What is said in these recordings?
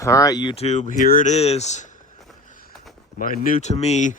All right, YouTube, here it is. My new to me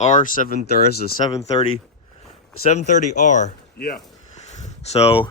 R730. This is a 730R. Yeah. So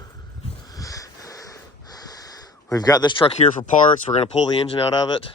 we've got this truck here for parts. We're gonna pull the engine out of it.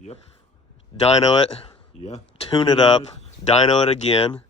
Yep. Dyno it. Yeah. Tune it up. Dyno it again.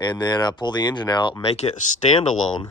And then pull the engine out, make it standalone.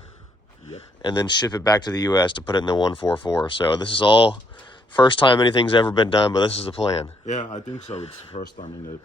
Yep. And then ship it back to the US to put it in the 144. So this is all first time anything's ever been done, but this is the plan. Yeah, I think so. It's the first time in the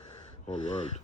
whole world.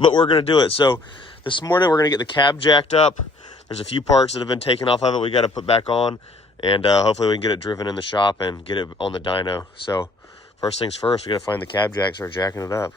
But we're gonna do it. So this morning we're gonna get the cab jacked up. There's a few parts that have been taken off of it we got to put back on, and hopefully we can get it driven in the shop and get it on the dyno. So first things first, we gotta find the cab jack, start jacking it up.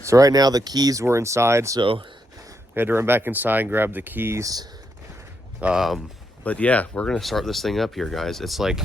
So right now the keys were inside, so we had to run back inside and grab the keys. But yeah, we're gonna start this thing up here, guys. It's like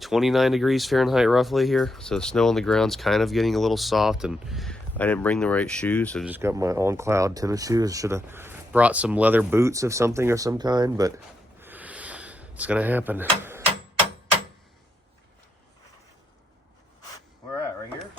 29 degrees Fahrenheit roughly here, so the snow on the ground's kind of getting a little soft, and I didn't bring the right shoes, so I just got my on cloud tennis shoes. Should have brought some leather boots of something or some kind, but it's gonna happen. Where at? Right here?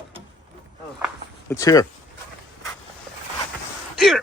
Oh. It's here. Here.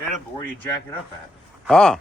Yeah, but where are you jacking up at? Ah.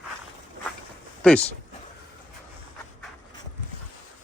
This.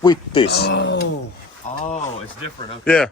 With this. Oh, it's different. Okay. Yeah.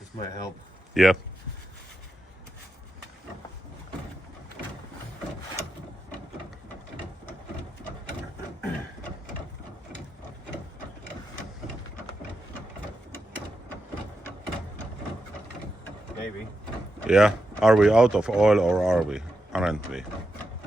This might help. Yeah. Maybe. Yeah. Are we out of oil or are we? Aren't we?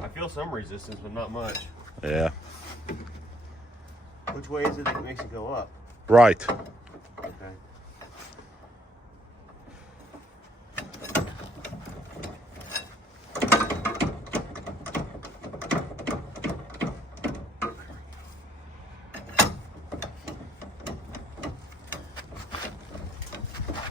I feel some resistance, but not much. Yeah. Which way is it that makes it go up? Right. Okay.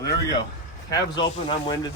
Well, there we go. Cab's open. I'm winded.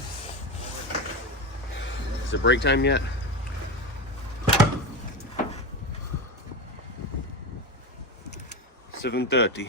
Is it break time yet? $7:30.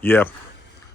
Yeah.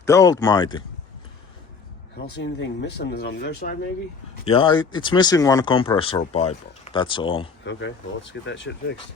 The old mighty. I don't see anything missing. Is it on the other side, maybe? Yeah, it's missing one compressor pipe. That's all. Okay, well, let's get that shit fixed.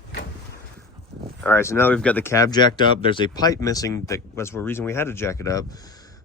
All right, so now we've got the cab jacked up. There's a pipe missing. That's the reason we had to jack it up.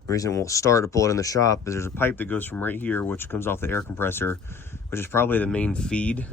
The reason we'll start to pull it in the shop is there's a pipe that goes from right here, which comes off the air compressor, which is probably the main feed,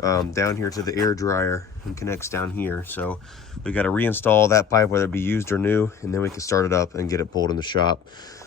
down here to the air dryer and connects down here. So we got to reinstall that pipe, whether it be used or new, and then we can start it up and get it pulled in the shop.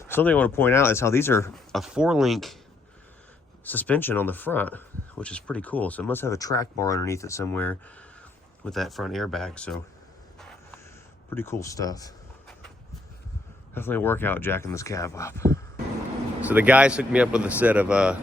Something I want to point out is how these are a 4-link suspension on the front, which is pretty cool. So it must have a track bar underneath it somewhere with that front airbag. So pretty cool stuff. Definitely a workout jacking this cab up. So the guys hooked me up with a set of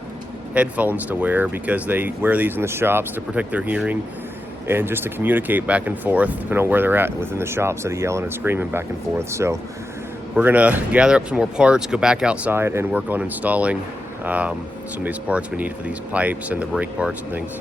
headphones to wear because they wear these in the shops to protect their hearing and just to communicate back and forth depending on where they're at within the shop instead of yelling and screaming back and forth. So we're gonna gather up some more parts, go back outside and work on installing some of these parts we need for these pipes and the brake parts and things.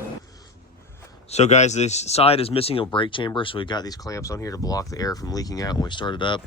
So guys, this side is missing a brake chamber, so we got these clamps on here to block the air from leaking out when we start it up.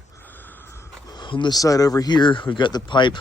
On this side over here, we've got the pipe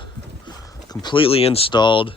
completely installed.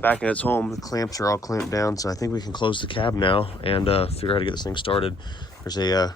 Back in its home, the clamps are all clamped down, so I think we can close the cab now and figure out how to get this thing started. There's a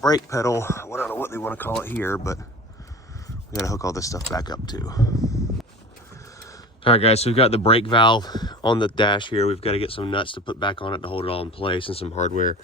brake pedal. I don't know what they want to call it here, but we gotta hook all this stuff back up too. All right guys, so we've got the brake valve on the dash here. We've got to get some nuts to put back on it to hold it all in place and some hardware.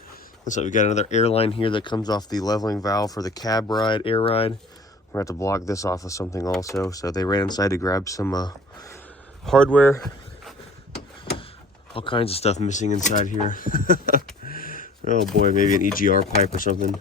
Looks like we've got another air line here that comes off the leveling valve for the cab ride, air ride. We're gonna have to block this off of something also. So they ran inside to grab some hardware. All kinds of stuff missing inside here. Oh boy, maybe an EGR pipe or something.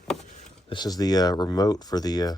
This is the remote for the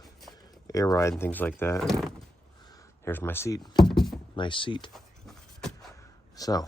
air ride and things like that. Here's my seat. Nice seat. So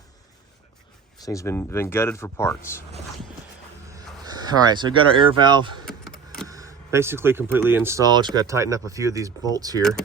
this thing's been gutted for parts. All right, so we've got our air valve basically completely installed. Just got to tighten up a few of these bolts here.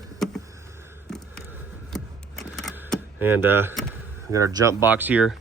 And we got our jump box here.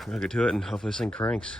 Hook it to it and hopefully this thing cranks.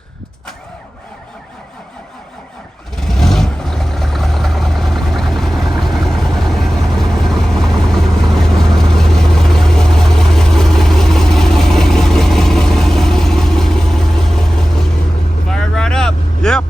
Yep.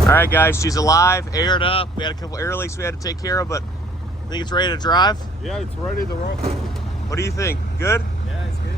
All right, guys, she's alive, aired up. We had a couple air leaks we had to take care of, but I think it's ready to drive. Yeah, it's ready to roll. What do you think? Good? Yeah, it's good.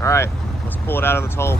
All right, let's pull it out of its hole.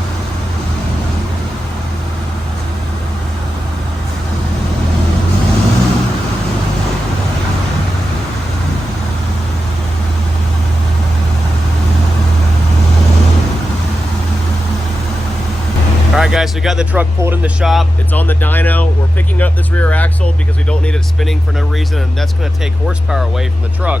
All right, guys, so we got the truck pulled in the shop. It's on the dyno. We're picking up this rear axle because we don't need it spinning for no reason, and that's going to take horsepower away from the truck,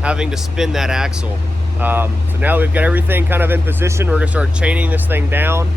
having to spin that axle. So now we've got everything kind of in position. We're going to start chaining this thing down.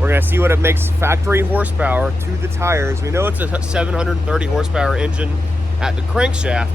We're going to see what it makes factory horsepower to the tires. We know it's a 730 horsepower engine at the crankshaft,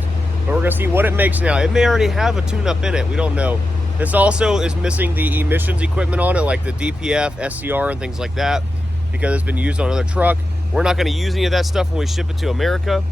but we're going to see what it makes now. It may already have a tune-up in it. We don't know. This also is missing the emissions equipment on it, like the DPF, SCR, and things like that, because it's been used on another truck. We're not going to use any of that stuff when we ship it to America,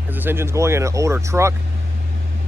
because this engine's going in an older truck.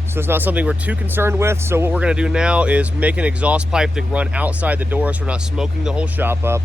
So it's not something we're too concerned with. So what we're going to do now is make an exhaust pipe to run outside the door so we're not smoking the whole shop up,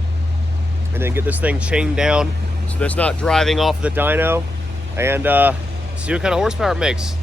and then get this thing chained down so that it's not driving off the dyno, and see what kind of horsepower it makes.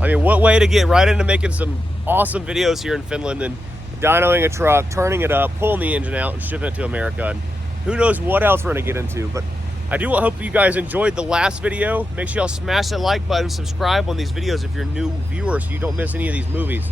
I mean, what way to get right into making some awesome videos here in Finland than dynoing a truck, turning it up, pulling the engine out, and shipping it to America. And who knows what else we're gonna get into. But I do hope you guys enjoyed the last video. Make sure y'all smash that like button, subscribe on these videos if you're new viewers so you don't miss any of these movies.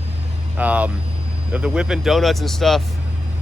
Of the whipping donuts and stuff,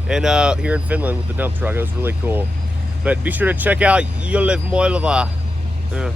and here in Finland with the dump truck. It was really cool. But be sure to check out Yolev Moilova.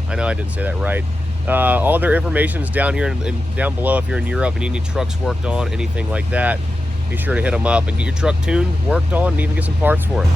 I know I didn't say that right. All their information is down here and down below if you're in Europe and you need trucks worked on, anything like that. Be sure to hit them up and get your truck tuned, worked on, and even get some parts for it.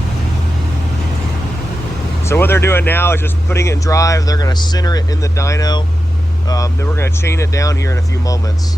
So what they're doing now is just putting it in drive. They're gonna center it in the dyno. Then we're gonna chain it down here in a few moments.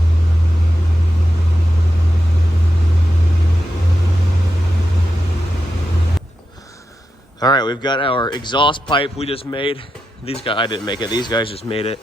All right, we've got our exhaust pipe we just made. These guys, I didn't make it, these guys just made it.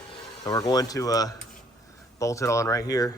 And we're going to bolt it on right here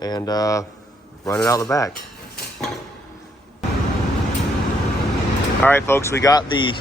and run it out the back. All right, folks, we got the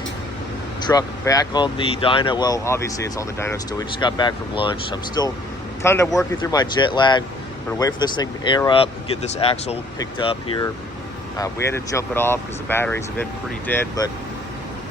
truck back on the dyno. Well, obviously it's on the dyno still. We just got back from lunch. I'm still kind of working through my jet lag. I'm gonna wait for this thing to air up, get this axle picked up here. We had to jump it off because the batteries have been pretty dead, but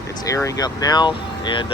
it's airing up now, and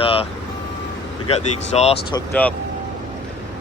we got the exhaust hooked up.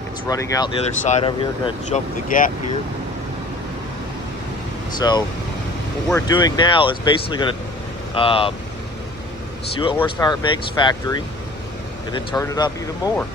It's running out the other side over here. Gonna jump the gap here. So what we're doing now is basically gonna see what horsepower it makes factory, and then turn it up even more.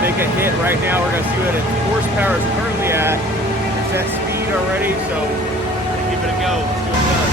Make a hit right now. We're going to see what its horsepower is currently at. It's at speed already, so we're going to give it a go. Let's see what it does.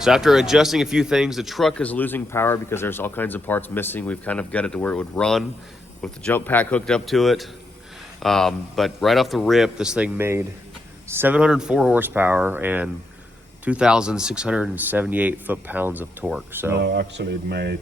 So after adjusting a few things, the truck is losing power because there's all kinds of parts missing. We've kind of got it to where it would run with the jump pack hooked up to it. But right off the rip, this thing made 704 horsepower and 2,678 foot-pounds of torque. So no, actually it made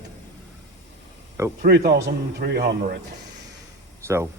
3,300. So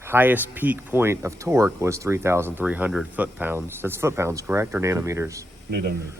highest peak point of torque was 3,300 foot-pounds. That's foot-pounds, correct, or nanometers? Nanometers.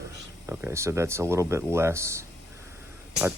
Okay, so that's a little bit less.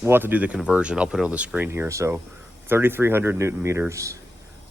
We'll have to do the conversion. I'll put it on the screen here. So 3,300 Newton meters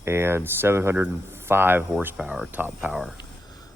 and 705 horsepower, top power.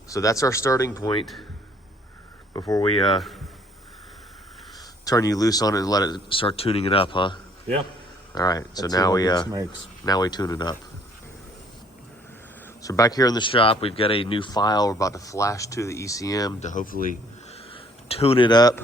So that's our starting point before we turn you loose on it and let it start tuning it up, huh? Yeah. All right, so now we tune it up. So back here in the shop, we've got a new file we're about to flash to the ECM to hopefully tune it up.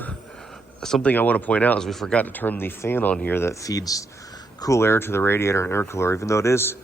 Something I want to point out is we forgot to turn the fan on here that feeds cool air to the radiator and air cooler, even though it is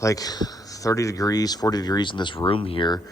like 30 degrees, 40 degrees in this room here.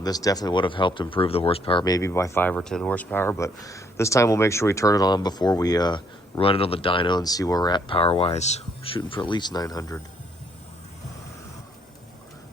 This definitely would have helped improve the horsepower, maybe by 5 or 10 horsepower, but this time we'll make sure we turn it on before we run it on the dyno and see where we're at power-wise. We're shooting for at least 900.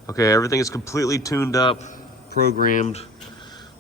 Okay, everything is completely tuned up, programmed.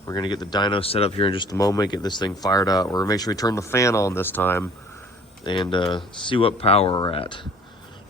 We're gonna get the dyno set up here in just a moment, get this thing fired up. We're gonna make sure we turn the fan on this time and see what power we're at.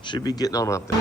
Should be getting on up there.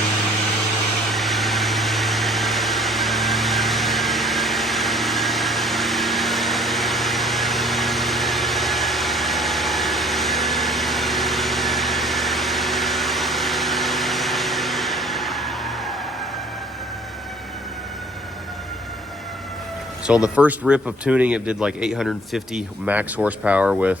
So on the first rip of tuning, it did like 850 max horsepower with,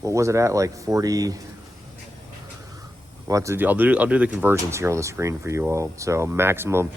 what was it at? Like 40. I'll do the conversions here on the screen for you all. So maximum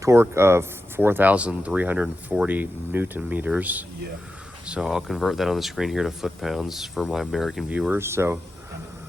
torque of 4,340 Newton meters. Yeah. So I'll convert that on the screen here to foot-pounds for my American viewers. So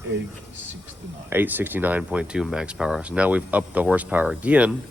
869.2 max power. So now we've upped the horsepower again,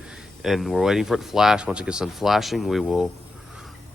and we're waiting for it to flash. Once it gets done flashing, we will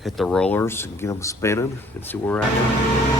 hit the rollers and get them spinning and see where we're at.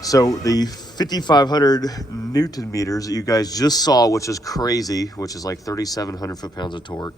So the 5,500 Newton meters that you guys just saw, which is crazy, which is like 3,700 foot-pounds of torque,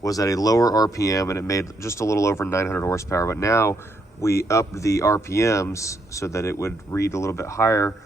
was at a lower RPM, and it made just a little over 900 horsepower. But now we upped the RPMs so that it would read a little bit higher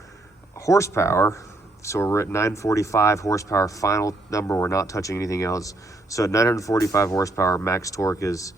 horsepower. So we're at 945 horsepower, final number. We're not touching anything else. So at 945 horsepower, max torque is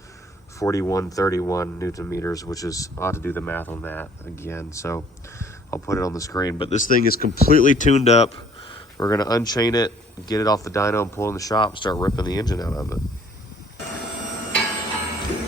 4131 Newton meters, which is, I'll have to do the math on that again. So I'll put it on the screen. But this thing is completely tuned up. We're gonna unchain it, get it off the dyno and pull in the shop and start ripping the engine out of it.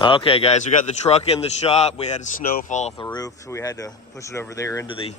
Okay guys, we got the truck in the shop. We had snow fall off the roof, so we had to push it over there into the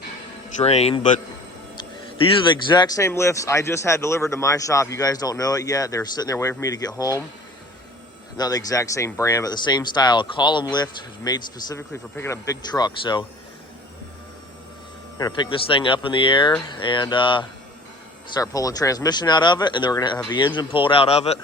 drain. But these are the exact same lifts I just had delivered to my shop. You guys don't know it yet. They're sitting there waiting for me to get home. Not the exact same brand, but the same style. A column lift made specifically for picking up big trucks. So we're gonna pick this thing up in the air and start pulling transmission out of it, and then we're gonna have the engine pulled out of it.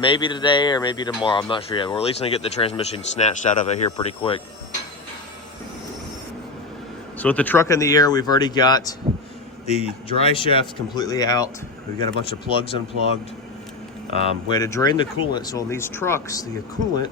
Maybe today or maybe tomorrow, I'm not sure yet. We're at least gonna get the transmission snatched out of it here pretty quick. So with the truck in the air, we've already got the dry shaft completely out. We've got a bunch of plugs unplugged. We had to drain the coolant. So on these trucks, the coolant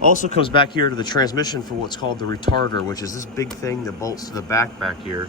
also comes back here to the transmission for what's called the retarder, which is this big thing that bolts to the back here.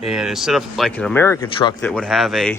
And instead of like an American truck that would have a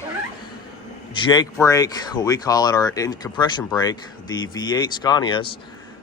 Jake brake, what we call it, our compression brake, the V8 Scanias,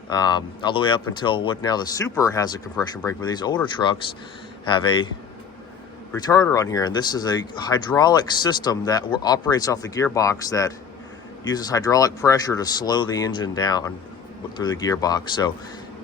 all the way up until what now the Super has a compression brake, but these older trucks have a retarder on here. And this is a hydraulic system that operates off the gearbox that uses hydraulic pressure to slow the engine down through the gearbox. So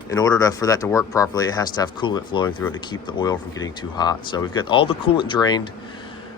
in order for that to work properly, it has to have coolant flowing through it to keep the oil from getting too hot. So we've got all the coolant drained.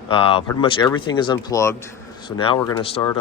Pretty much everything is unplugged. So now we're gonna start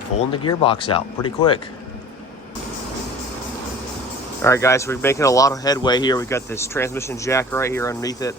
pulling the gearbox out pretty quick. All right guys, we're making a lot of headway here. We've got this transmission jack right here underneath it.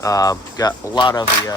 Got a lot of the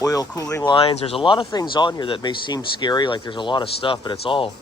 oil cooling lines. There's a lot of things on here that may seem scary, like there's a lot of stuff, but it's all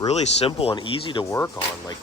really simple and easy to work on. Like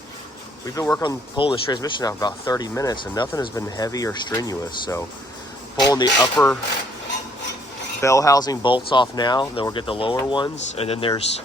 we've been working on pulling this transmission out for about 30 minutes and nothing has been heavy or strenuous. So pulling the upper bell housing bolts off now, and then we'll get the lower ones, and then there's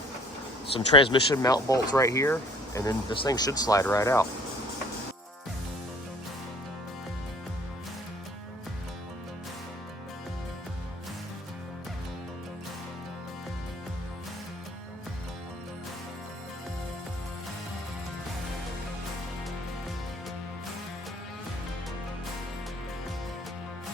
some transmission mount bolts right here, and then this thing should slide right out.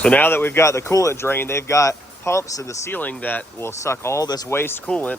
So now that we've got the coolant drain, they've got pumps in the ceiling that will suck all this waste coolant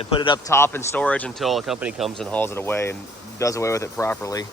and put it up top in storage until a company comes and hauls it away and does away with it properly.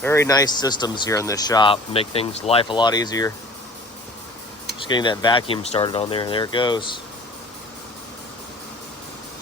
Very nice systems here in this shop, make things life a lot easier. Just getting that vacuum started on there, and there it goes.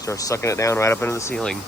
Starts sucking it down right up into the ceiling.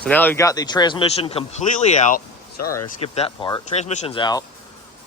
So now we've got the transmission completely out. Sorry, I skipped that part. Transmission's out.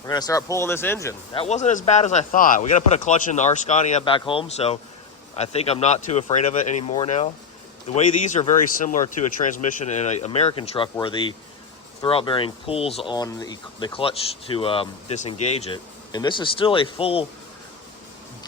We're gonna start pulling this engine. That wasn't as bad as I thought. We gotta put a clutch in our SCANIA back home, so I think I'm not too afraid of it anymore now. The way these are very similar to a transmission in an American truck where the throwout bearing pulls on the clutch to disengage it. And this is still a full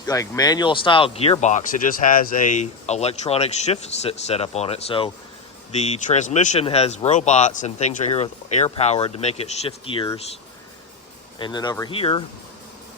like manual style gearbox. It just has a electronic shift set up on it. So the transmission has robots and things right here with air powered to make it shift gears. And then over here,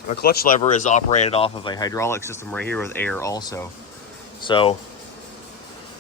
a clutch lever is operated off of a hydraulic system right here with air also. So,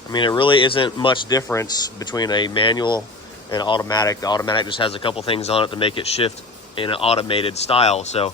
I mean, it really isn't much difference between a manual and automatic. The automatic just has a couple things on it to make it shift in an automated style. So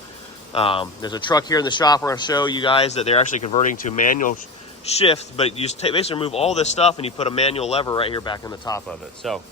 there's a truck here in the shop. We're going to show you guys that they're actually converting to manual shift, but you just basically remove all this stuff and you put a manual lever right here back in the top of it. So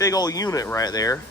big old unit right there.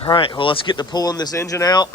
All right, well, let's get to pulling this engine out.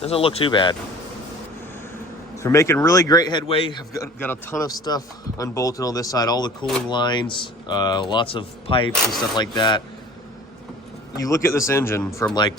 Doesn't look too bad. We're making really great headway. I've got a ton of stuff unbolted on this side, all the cooling lines, lots of pipes and stuff like that. You look at this engine from like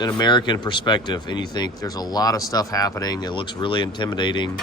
an American perspective and you think there's a lot of stuff happening. It looks really intimidating.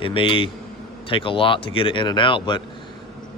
It may take a lot to get it in and out, but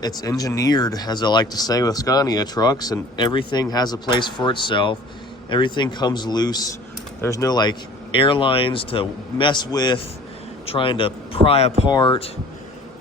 it's engineered, as I like to say with Scania trucks, and everything has a place for itself. Everything comes loose. There's no like airlines to mess with, trying to pry apart.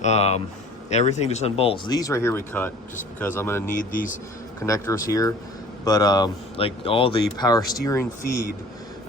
Everything just unbolts. These right here we cut just because I'm gonna need these connectors here. But like all the power steering feed,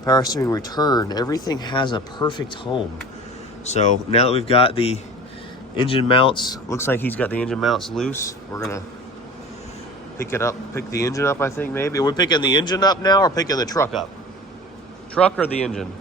power steering return, everything has a perfect home. So now that we've got the engine mounts, looks like he's got the engine mounts loose. We're gonna pick the engine up, I think maybe. Are we picking the engine up now or picking the truck up? Truck or the engine?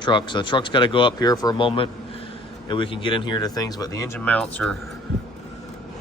Truck. So the truck's gotta go up here for a moment and we can get in here to things, but the engine mounts are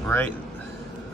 right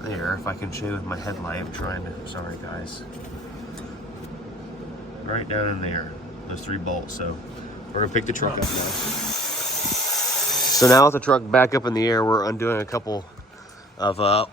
there. If I can show you with my headlight, I'm trying to, sorry guys. Right down in there, those 3 bolts. So we're gonna pick the truck up now. So now with the truck back up in the air, we're undoing a couple of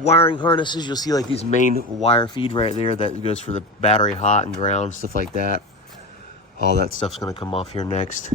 wiring harnesses. You'll see like these main wire feed right there that goes for the battery hot and ground, stuff like that. All that stuff's gonna come off here next.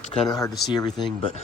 It's kind of hard to see everything, but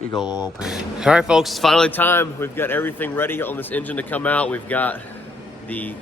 big old pain. All right, folks, it's finally time. We've got everything ready on this engine to come out. We've got the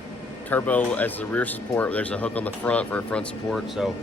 turbo as the rear support. There's a hook on the front for a front support. So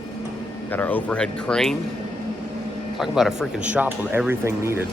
got our overhead crane. Talk about a freaking shop with everything needed.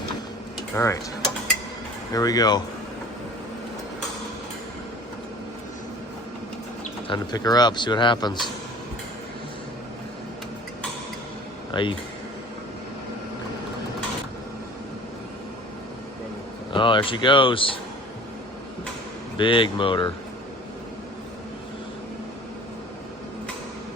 All right, here we go. Time to pick her up, see what happens. Oh, there she goes. Big motor.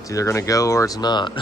It's either gonna go or it's not.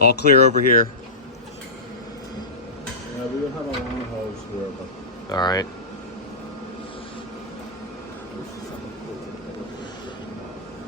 All clear over here. Yeah, we don't have a long hose here, but... All right.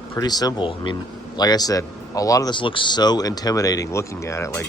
Pretty simple. I mean, like I said, a lot of this looks so intimidating looking at it. Like,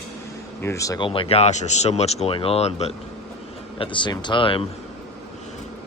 you're just like, oh my gosh, there's so much going on. But at the same time,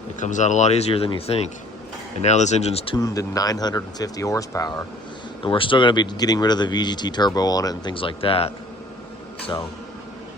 it comes out a lot easier than you think. And now this engine's tuned to 950 horsepower. And we're still going to be getting rid of the VGT turbo on it and things like that. So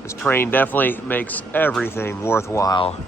this train definitely makes everything worthwhile.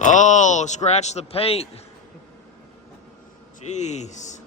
Oh, scratch the paint. Jeez.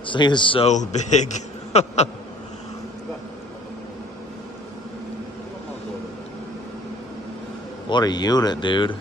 This thing is so big. What a unit, dude.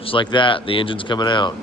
Just like that, the engine's coming out.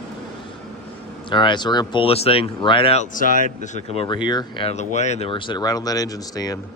All right, so we're gonna pull this thing right outside. It's gonna come over here, out of the way, and then we're gonna sit it right on that engine stand.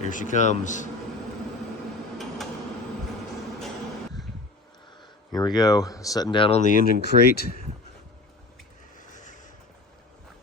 You're Here she comes. Here we go, setting down on the engine crate.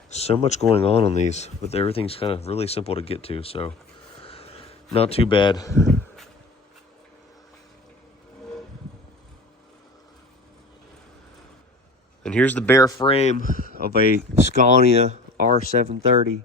So much going on these, but everything's kind of really simple to get to, so not too bad. And here's the bare frame of a SCANIA R730.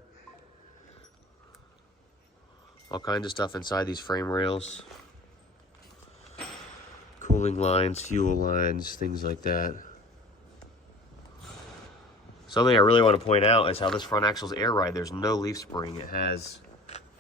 All kinds of stuff inside these frame rails. Cooling lines, fuel lines, things like that. Something I really want to point out is how this front axle's air ride. There's no leaf spring. It has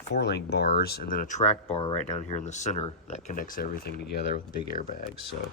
4-link bars and then a track bar right down here in the center that connects everything together with big airbags. So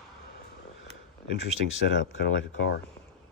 interesting setup, kind of like a car.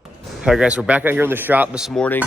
All right, guys, we're back out here in the shop this morning.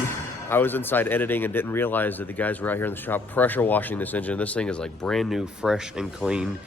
I was inside editing and didn't realize that the guys were out here in the shop pressure washing this engine. This thing is like brand new, fresh and clean.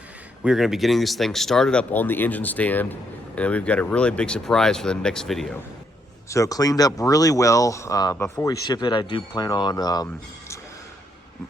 We're going to be getting this thing started up on the engine stand, and then we've got a really big surprise for the next video. So it cleaned up really well. Before we ship it, I do plan on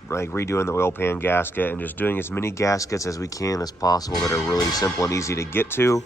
like redoing the oil pan gasket and just doing as many gaskets as we can as possible that are really simple and easy to get to.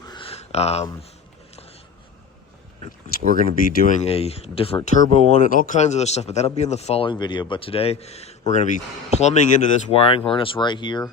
We're going to be doing a different turbo on it and all kinds of other stuff, but that'll be in the following video. But today we're going to be plumbing into this wiring harness right here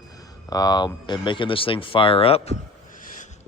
and making this thing fire up.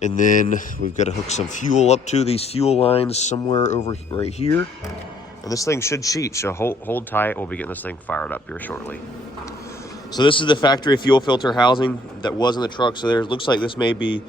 And then we've got to hook some fuel up to these fuel lines somewhere over right here. And this thing should cheat, so hold tight. We'll be getting this thing fired up here shortly. So this is the factory fuel filter housing that was in the truck. So there, it looks like this may be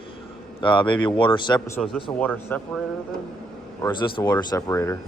maybe a water separator. So is this a water separator then? Or is this the water separator?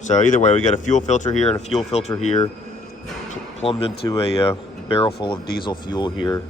So either way, we got a fuel filter here and a fuel filter here, plumbed into a barrel full of diesel fuel here.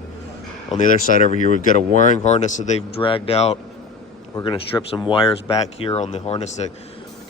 On the other side over here, we've got a wiring harness that they've dragged out. We're going to strip some wires back here on the harness that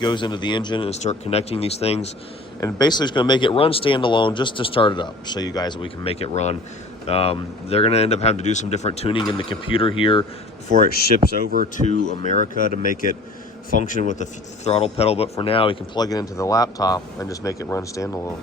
goes into the engine and start connecting these things. And basically, it's going to make it run standalone just to start it up. Show you guys that we can make it run. They're going to end up having to do some different tuning in the computer here before it ships over to America to make it function with the throttle pedal. But for now, we can plug it into the laptop and just make it run standalone.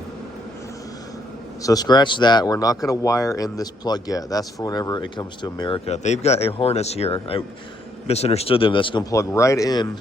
So scratch that. We're not going to wire in this plug yet. That's for whenever it comes to America. They've got a harness here. I misunderstood them. That's going to plug right in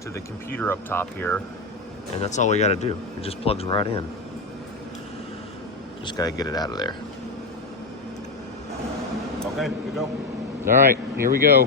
to the computer up top here. And that's all we got to do. It just plugs right in. Just got to get it out of there. Okay, you go. All right, here we go.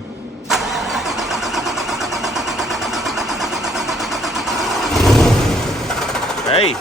Hey.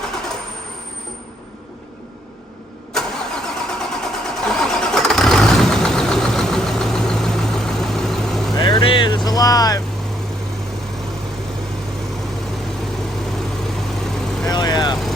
There it is, it's alive. Hell yeah.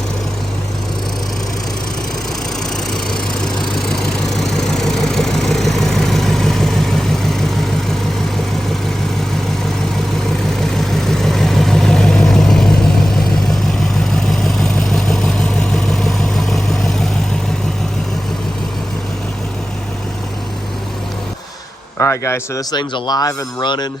All right, guys, so this thing's alive and running.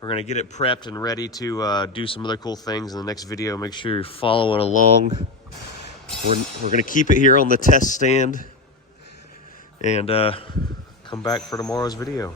We're gonna get it prepped and ready to do some other cool things in the next video. Make sure you're following along. We're gonna keep it here on the test stand and come back for tomorrow's video.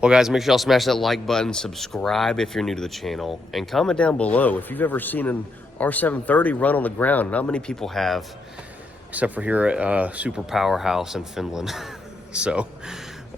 Well, guys, make sure y'all smash that like button, subscribe if you're new to the channel, and comment down below if you've ever seen an R730 run on the ground. Not many people have, except for here at Super Powerhouse in Finland. So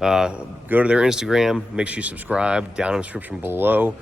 go to their Instagram, make sure you subscribe down in the description below.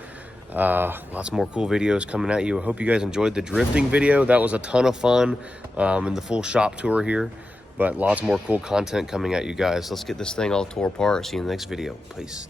Lots more cool videos coming at you. I hope you guys enjoyed the drifting video. That was a ton of fun in the full shop tour here, but lots more cool content coming at you guys. Let's get this thing all tore apart. See you in the next video. Peace.